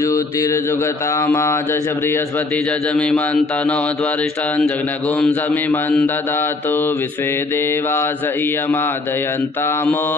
ज्योतिर्जुगतामाजश बृहस्पति जजमिमन्तनो त्वरिष्ठं जग्नगुं समिमं ददातु विश्वे देवास इयमादयन्तामो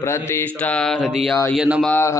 प्रतिष्ठा हृदयाय नमः।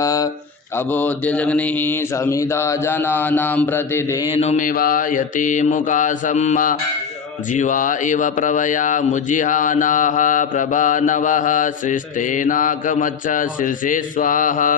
अबोध्य जग्निः समिधा जनानां प्रतिधेनुमिवायति मुखासम्मा जीवा इव प्रवया मुजिहानाः प्रभानवः सृष्टेनाकमच्छ शीर्षे स्वाहा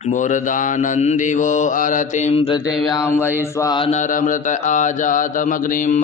मूर्धानन्दिवो अरतिं पृथिव्यां वैश्वानरमृत आजातमग्निं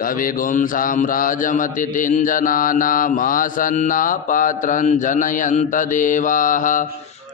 कविगुं साम्राज्यमतिथिं जनानामासन्ना पात्रं जनयन्त देवाः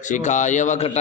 शिखाय वक्ट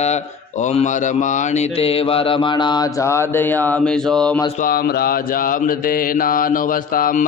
ॐ वरमाणिते वरमणा चादयामि सोमस्वां राजामृतेनानुवस्ताम्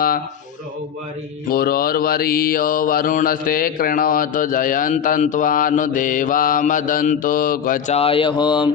पुरोर्वरीयो वरुणस्ते कृणोतु जयन्तन्त्वानुदेवा मदन्तु क्वचाय होम्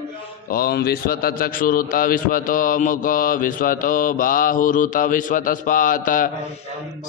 ॐ विश्वतचक्षुरुत विश्वतो मुखो विश्वतो बाहुरुत विश्वतस्पात्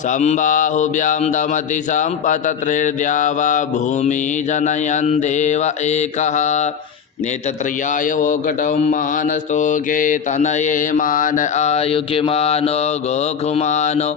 सम्बाहुभ्यां दमति सम्पतत्रिर्द्यावा भूमि जनयन् देव एकः नेत्रत्रयाय वोकटं मानस्तोके तनये मान आयुकिमानो गोखुमानो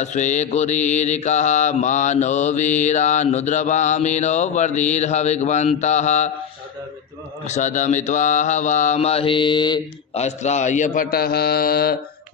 अश्वेकुरीरिकः मानो वीरानुद्रवामिनो वर्धिर्हविग्वन्तः सदमित्वा हवामहे अस्त्राय पटः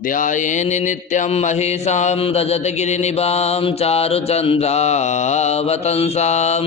ध्यायेन नित्यं महिषां रजतगिरिनिभां चारुचन्द्रावतंसां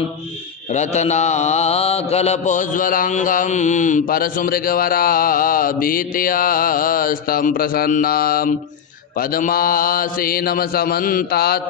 रत्नाकल्पोज्ज्वलाङ्गं परशुमृगवराभीत्यास्तं प्रसन्नां पद्मासीनं समन्तात्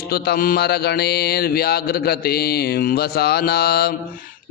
स्तुतं मरगणैर्व्याघ्रकृतिं वसानां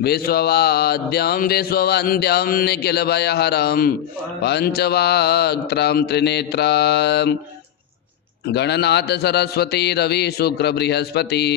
विश्ववाद्यं विश्ववन्द्यं निखिलभयहरं पञ्चवक्त्रं त्रिनेत्रं गणनाथ सरस्वती रवि शुक्र बृहस्पति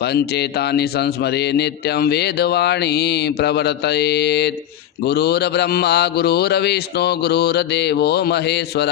पंचेतानि संस्मरे नित्यं वेदवाणी प्रवर्तयेत् गुरुर्ब्रह्मा गुरुर्विष्णु गुरुर्देवो महेश्वर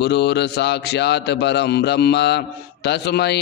गुरुर्साक्षात् परं ब्रह्म तस्मै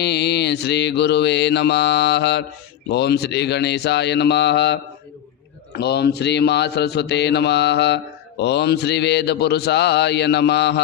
श्री गुरुवे नमः। ओम श्री गणेशाय नमः। ओम श्री माँ सरस्वते नमः। ओम श्री वेद पुरुषाय नमः।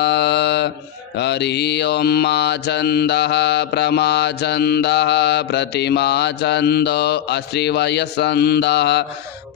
हरि ओम मा छन्दः प्रमा छन्दः प्रतिमा छन्दो अश्रिवय छन्दः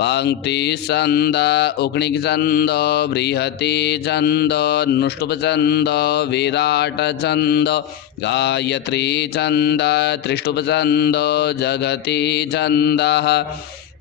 पंक्ति छन्द उक्णिक छन्दो बृहति छन्दो नुष्टुप छन्दो विराट छन्दो गायत्री छन्द त्रिष्टुप छन्दो जगति छन्दः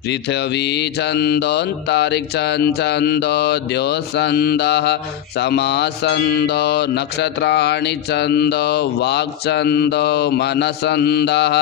पृथ्वी छन्दोऽन्तरिक्ष छन्दो द्यो छन्दः समास छन्दो नक्षत्राणि छन्दो वाक् छन्दो मनः छन्दः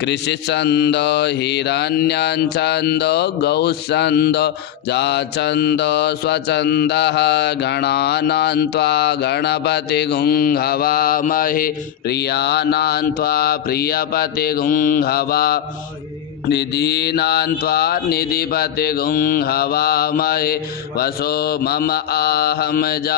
कृषि छन्दो हिरण्यं छन्दो गौ छन्दो जा छन्दो स्वछन्दः गणानां त्वा गणपतिगुं हवामहे प्रियाणां त्वा प्रियपतिगुं हवामहे निधीनां त्वा निधिपतिगुं हवामहे वसो मम आहम जा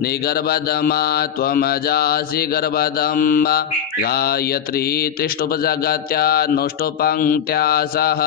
निगर्भदमा त्वमजासि गर्भदम्बा गायत्री तिष्ठुपजगत्या नुष्टुपङ्क्त्या सह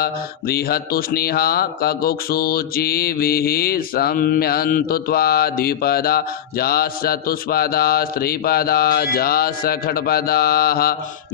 बृहत्तुष्णिहा ककुक्षुचिभिः सम्यन्तु त्वा द्विपदा जास चतुष्पदा स्त्रीपदा जास खड्पदाः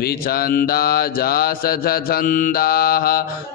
विछन्दा जास छन्दाः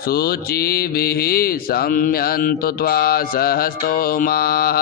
सूचिभिः सम्यन्तु त्वा सह स्तोमाः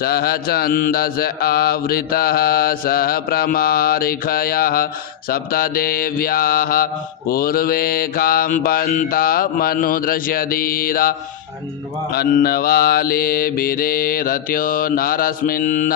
सह छन्दस आवृतः सह प्रमारिखयः सप्तदेव्याः पूर्वे काम्पन्ता मनुदृश्यधीरा अन्नवाले बिरे रत्यो नरस्मिन्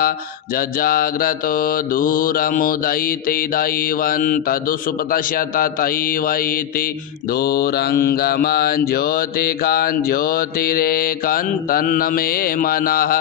जजाग्रतो दूरमुदयति दैवं तदुसुपतश्यत तैवैति दूरङ्गमं ज्योतिकान् ज्योतिरेकं तन्नमे मनः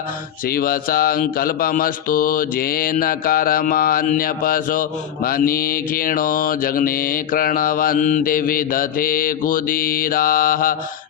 शिवसङ्कल्पमस्तु जेन कर्माण्यपशो मनीखिणो जग्ने कृणवन्ति विदधे कुदीराः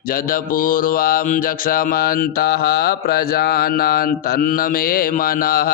जदपूर्वां जक्षमन्तः प्रजानां तन्नमे मनः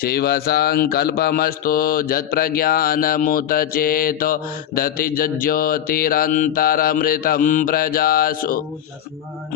शिवसङ्कल्पमस्तु जत्प्रज्ञानमुतचेतो दति ज्योतिरन्तरमृतं प्रजासु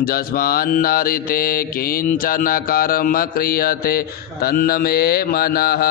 यस्मान्नरिते किंचन कर्म क्रियते तन्न मे मनः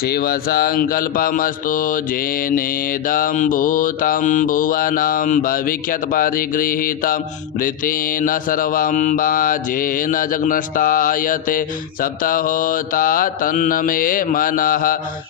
शिवसङ्कल्पमस्तु जेनेदं भूतं भुवनं भविष्यत् परिगृहीतं ऋतेन सर्वं वाजेन जग्नष्टायते सप्तहोता तन्न मे मनः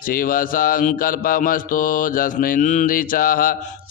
शिवसङ्कल्पमस्तु यस्मिन् ऋचः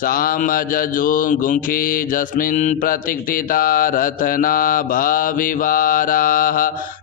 सामजजुगुंखि यस्मिन् प्रतिष्ठिता रत्नाभाविवाराः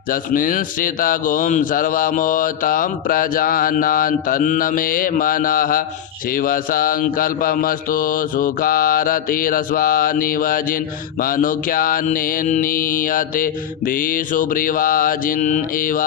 यस्मिन् स्थितगुं सर्वमोतं प्रजानान् तन्न मे मनः शिवसङ्कल्पमस्तु सुखारतिरस्वानिवजिन् मनुष्यान्नियते भीषुब्रिवाजिन् इव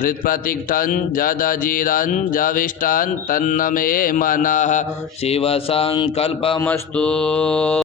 हृत्प्रतिष्ठन् जदजिरन् जविष्टन् तन्न मे मनः शिवसङ्कल्पमस्तु।